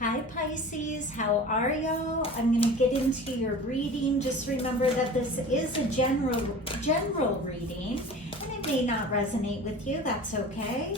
Hi Pisces, how are y'all? I'm going to get into your reading. Just remember that this is a general reading and it may not resonate with you. That's okay.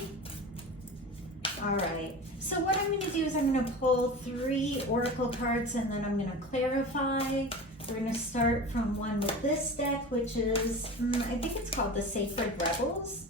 All right. So what I'm going to do is I'm going to pull 3 oracle cards and then I'm going to clarify. We're going to start from one with this deck, which is, I think it's called the Sacred Rebels.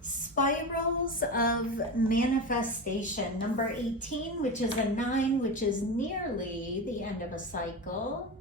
Spirals of Manifestation, number 18, which is a 9, which is nearly the end of a cycle.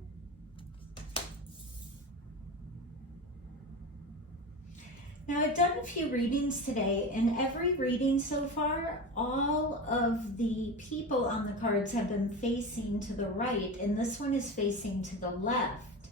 Now, I've done a few readings today, and every reading so far, all of the people on the cards have been facing to the right, and this one is facing to the left.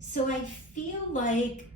So I feel like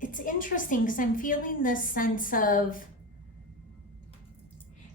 it's interesting because I'm feeling this sense of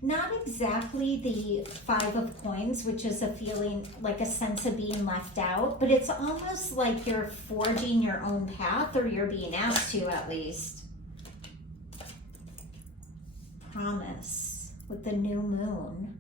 not exactly the 5 of coins, which is a feeling like a sense of being left out, but it's almost like you're forging your own path, or you're being asked to at least. Promise with the new moon.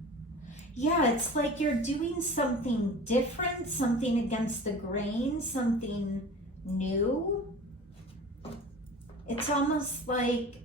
Yeah, it's like you're doing something different, something against the grain, something new. It's almost like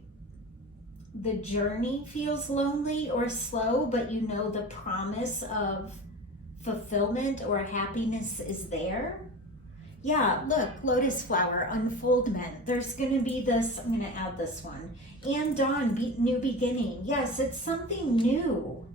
the journey feels lonely or slow, but you know the promise of fulfillment or happiness is there. Yeah, look, lotus flower, unfoldment. There's going to be this, I'm going to add this one. And dawn, new beginning. Yes, it's something new.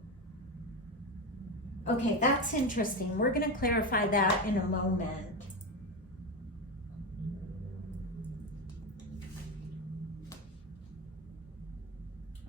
Okay, that's interesting. We're going to clarify that in a moment.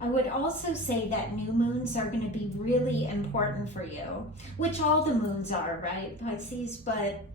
I would also say that new moons are going to be really important for you, which all the moons are, right, Pisces? But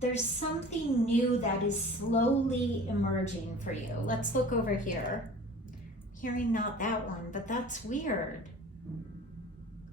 there's something new that is slowly emerging for you. Let's look over here. Hearing not that one, but that's weird.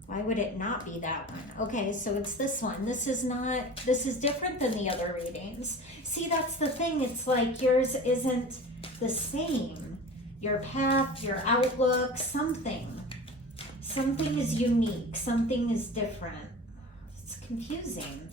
Why would it not be that one? Okay, so it's this one. This is different than the other readings. See, that's the thing. It's like yours isn't the same. Your path, your outlook, something is unique, something is different. It's confusing.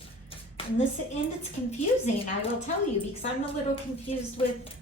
And it's confusing, I will tell you, because I'm a little confused with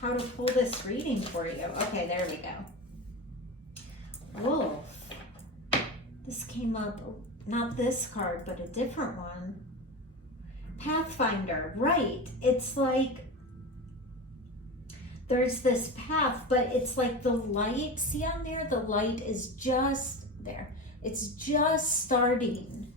how to pull this reading for you. Okay, there we go. Wolf. This came up, not this card, but a different one. Pathfinder, right. It's like there's this path, but it's like the light, see on there? The light is just there. It's just starting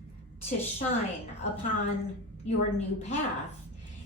to shine upon your new path.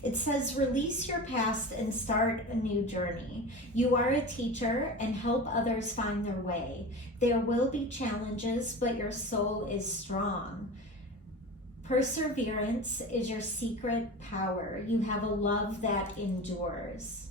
It says, release your past and start a new journey. You are a teacher and help others find their way. There will be challenges, but your soul is strong. Perseverance is your secret power. You have a love that endures.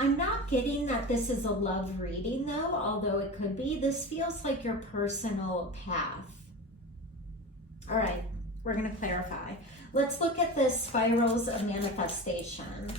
I'm not getting that this is a love reading though, although it could be. This feels like your personal path. All right, we're going to clarify. Let's look at the spirals of manifestation.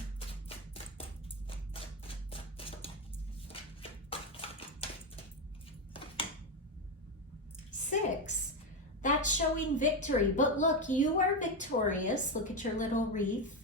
Six, that's showing victory. But look, you are victorious. Look at your little wreath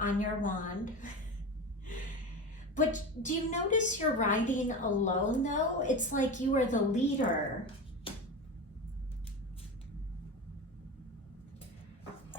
on your wand. But do you notice you're riding alone though? It's like you are the leader.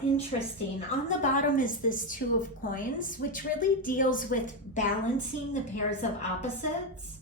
Interesting. On the bottom is this 2 of coins, which really deals with balancing the pairs of opposites.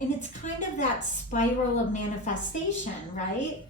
And it's kind of that spiral of manifestation, right?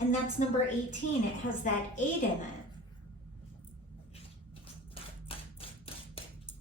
And that's number 18. It has that 8 in it.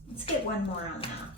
Let's get one more on that.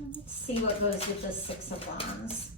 Let's see what goes with the 6 of Wands.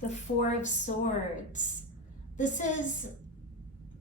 The 4 of Swords. This is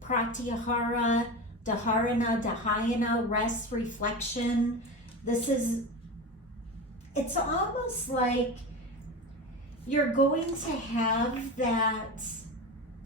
pratyahara, dharana, rest, reflection. It's almost like you're going to have that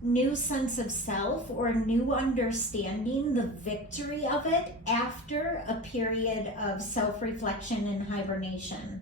new sense of self or new understanding, the victory of it after a period of self-reflection and hibernation.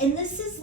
And this is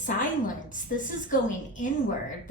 silence. This is going inward.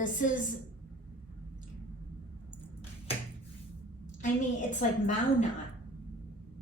It's like Mauna.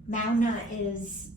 Mauna is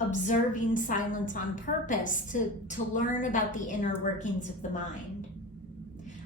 observing silence on purpose to learn about the inner workings of the mind.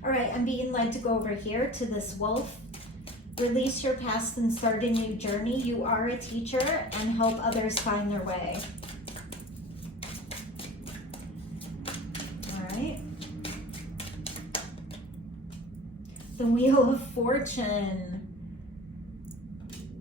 All right, I'm being led to go over here to this wolf. Release your past and start a new journey. You are a teacher, and help others find their way. All right. The Wheel of Fortune.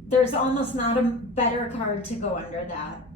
There's almost not a better card to go under that.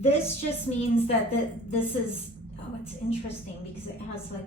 This just means that this is, oh, it's interesting because it has like,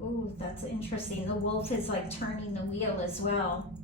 oh, that's interesting. The wolf is like turning the wheel as well.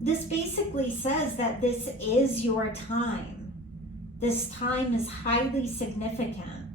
This basically says that this is your time. This time is highly significant.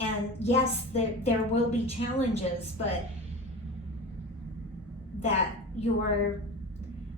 And yes, there will be challenges, but that your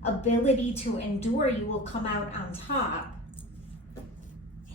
ability to endure, you will come out on top.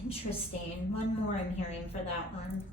Interesting. One more I'm hearing for that one.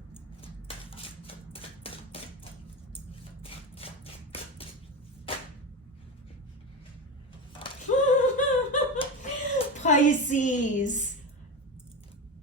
Pisces.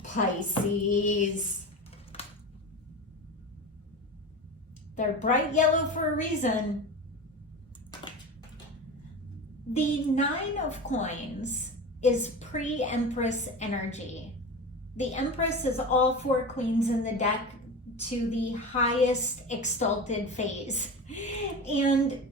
Pisces. They're bright yellow for a reason. The Nine of Coins is pre-Empress energy. The Empress is all four queens in the deck to the highest exalted phase. And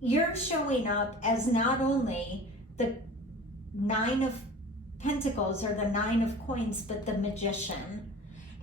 you're showing up as not only the Nine of Pentacles or the Nine of Coins, but the Magician.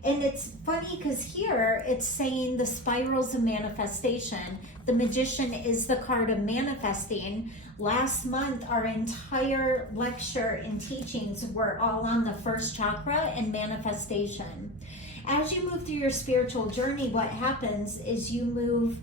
And it's funny because here it's saying the spirals of manifestation. The Magician is the card of manifesting. Last month, our entire lecture and teachings were all on the first chakra and manifestation. As you move through your spiritual journey, what happens is you move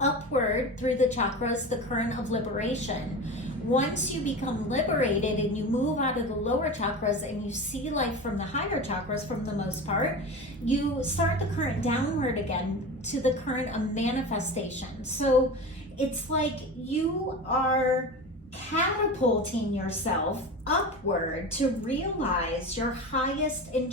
upward through the chakras, the current of liberation. Once you become liberated and you move out of the lower chakras and you see life from the higher chakras, from the most part, you start the current downward again to the current of manifestation. So it's like you are catapulting yourself upward to realize your highest and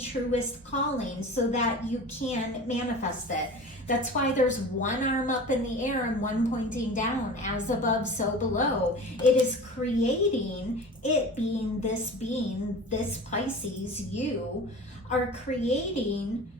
truest calling so that you can manifest it. That's why there's one arm up in the air and one pointing down, as above, so below. It is creating, it being this Pisces, you are creating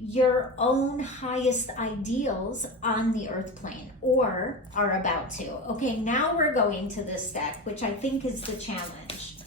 your own highest ideals on the earth plane, or are about to. Okay, now we're going to this deck, which I think is the challenge.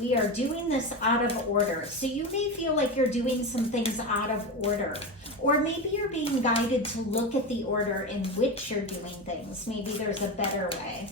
We are doing this out of order. So you may feel like you're doing some things out of order. Or maybe you're being guided to look at the order in which you're doing things. Maybe there's a better way.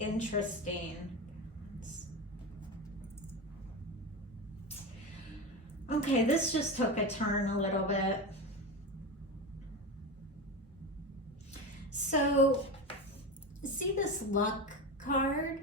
Interesting. Okay, this just took a turn a little bit. So, see this luck card?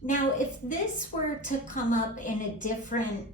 Now, if this were to come up in a different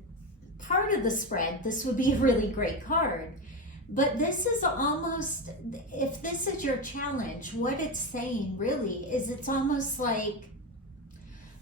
part of the spread, this would be a really great card. But this is almost, if this is your challenge, what it's saying really is it's almost like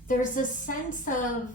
there's a sense of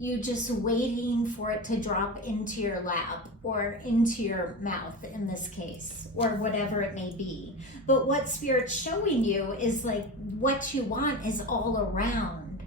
you just waiting for it to drop into your lap or into your mouth in this case, or whatever it may be. But what Spirit's showing you is like what you want is all around.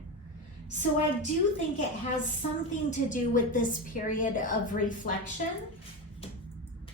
So I do think it has something to do with this period of reflection.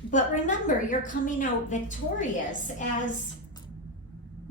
But remember, you're coming out victorious as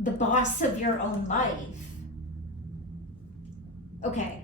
the boss of your own life. Okay.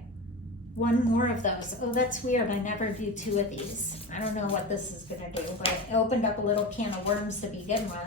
One more of those. Oh, that's weird. I never do two of these. I don't know what this is going to do, but it opened up a little can of worms to begin with.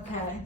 Okay.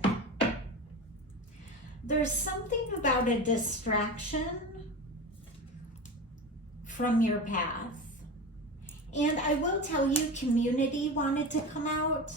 There's something about a distraction from your path. And I will tell you, community wanted to come out.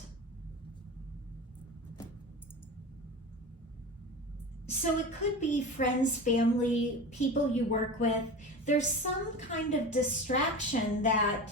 So it could be friends, family, people you work with. There's some kind of distraction that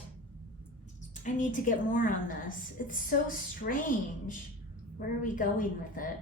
I need to get more on this. It's so strange. Where are we going with it?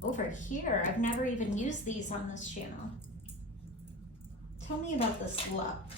Over here. I've never even used these on this channel. Tell me about this luck.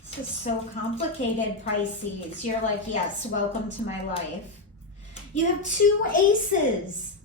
This is so complicated, Pisces. You're like, yes, welcome to my life. You have 2 aces.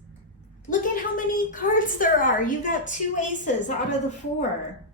Look at how many cards there are. You got 2 aces out of the 4.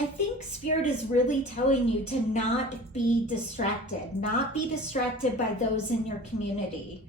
I think Spirit is really telling you to not be distracted. Not be distracted by those in your community.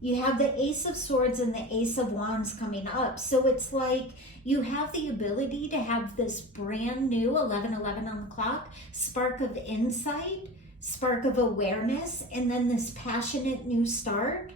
You have the Ace of Swords and the Ace of Wands coming up. So it's like you have the ability to have this brand new 11:11 on the clock, spark of insight, spark of awareness, and then this passionate new start.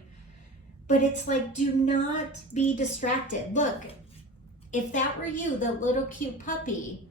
But it's like, do not be distracted. Look, if that were you, the little cute puppy,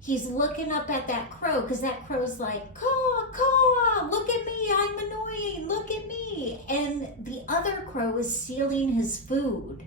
he's looking up at that crow because that crow's like, caw, caw, look at me, I'm annoying, look at me. And the other crow is stealing his food.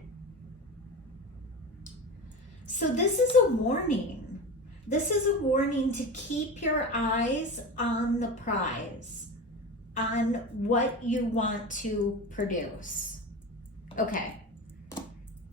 So this is a warning. This is a warning to keep your eyes on the prize, on what you want to produce. Okay.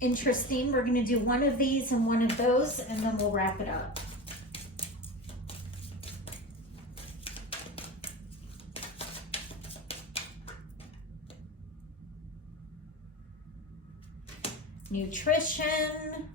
Interesting. We're going to do one of these and one of those, and then we'll wrap it up. Nutrition.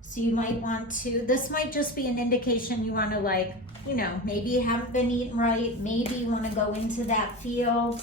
So you might want to, this might just be an indication you want to, like, you know, maybe you haven't been eating right. Maybe you want to go into that field.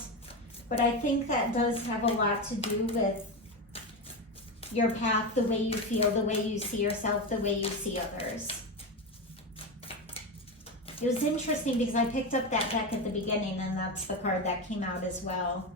But I think that does have a lot to do with your path, the way you feel, the way you see yourself, the way you see others. It was interesting because I picked up that deck at the beginning, and that's the card that came out as well.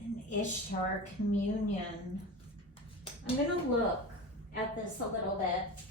An Ishtar communion. I'm going to look at this a little bit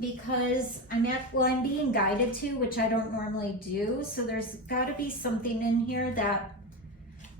because I'm being guided to, which I don't normally do. So there's got to be something in here that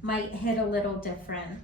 might hit a little different.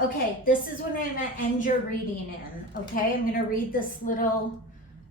Okay, this is what I'm going to end your reading in. Okay, I'm going to read this little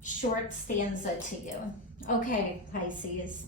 short stanza to you. Okay, Pisces.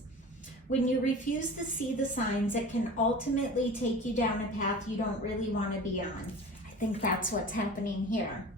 When you refuse to see the signs, it can ultimately take you down a path you don't really want to be on. I think that's what's happening here.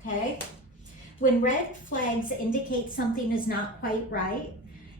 Okay? When red flags indicate something is not quite right,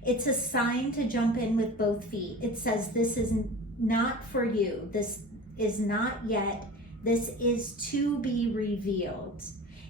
it's a sign to jump in with both feet. It says, this is not for you. This is not yet. This is to be revealed.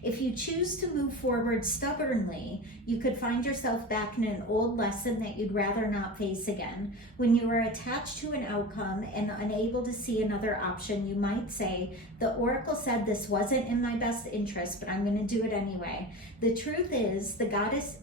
If you choose to move forward stubbornly, you could find yourself back in an old lesson that you'd rather not face again. When you are attached to an outcome and unable to see another option, you might say, the oracle said this wasn't in my best interest, but I'm going to do it anyway. The truth is, the goddess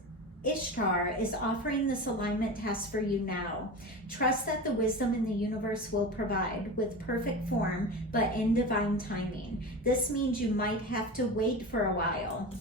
Ishtar is offering this alignment test for you now. Trust that the wisdom in the universe will provide with perfect form, but in divine timing. This means you might have to wait for a while.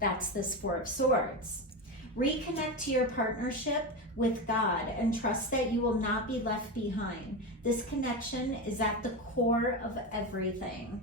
That's this Four of Swords. Reconnect to your partnership with God and trust that you will not be left behind. This connection is at the core of everything.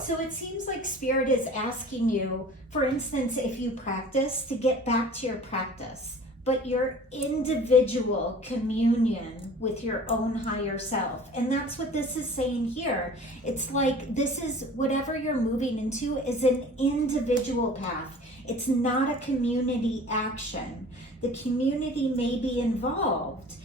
So it seems like Spirit is asking you, for instance, if you practice, to get back to your practice, but your individual communion with your own higher self. And that's what this is saying here. It's like this is whatever you're moving into is an individual path. It's not a community action. The community may be involved,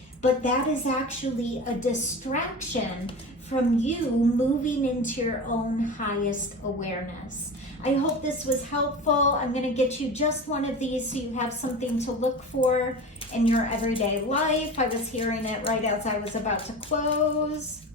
but that is actually a distraction from you moving into your own highest awareness. I hope this was helpful. I'm going to get you just one of these so you have something to look for in your everyday life. I was hearing it right as I was about to close.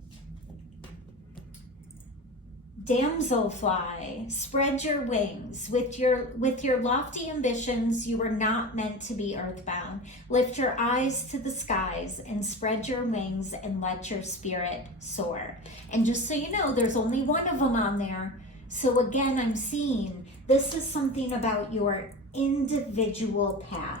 Damselfly, spread your wings. With your lofty ambitions, you are not meant to be earthbound. Lift your eyes to the skies and spread your wings and let your spirit soar. And just so you know, there's only one of them on there. So again, I'm seeing this is something about your individual path.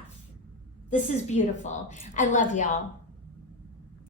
This is beautiful. I love y'all.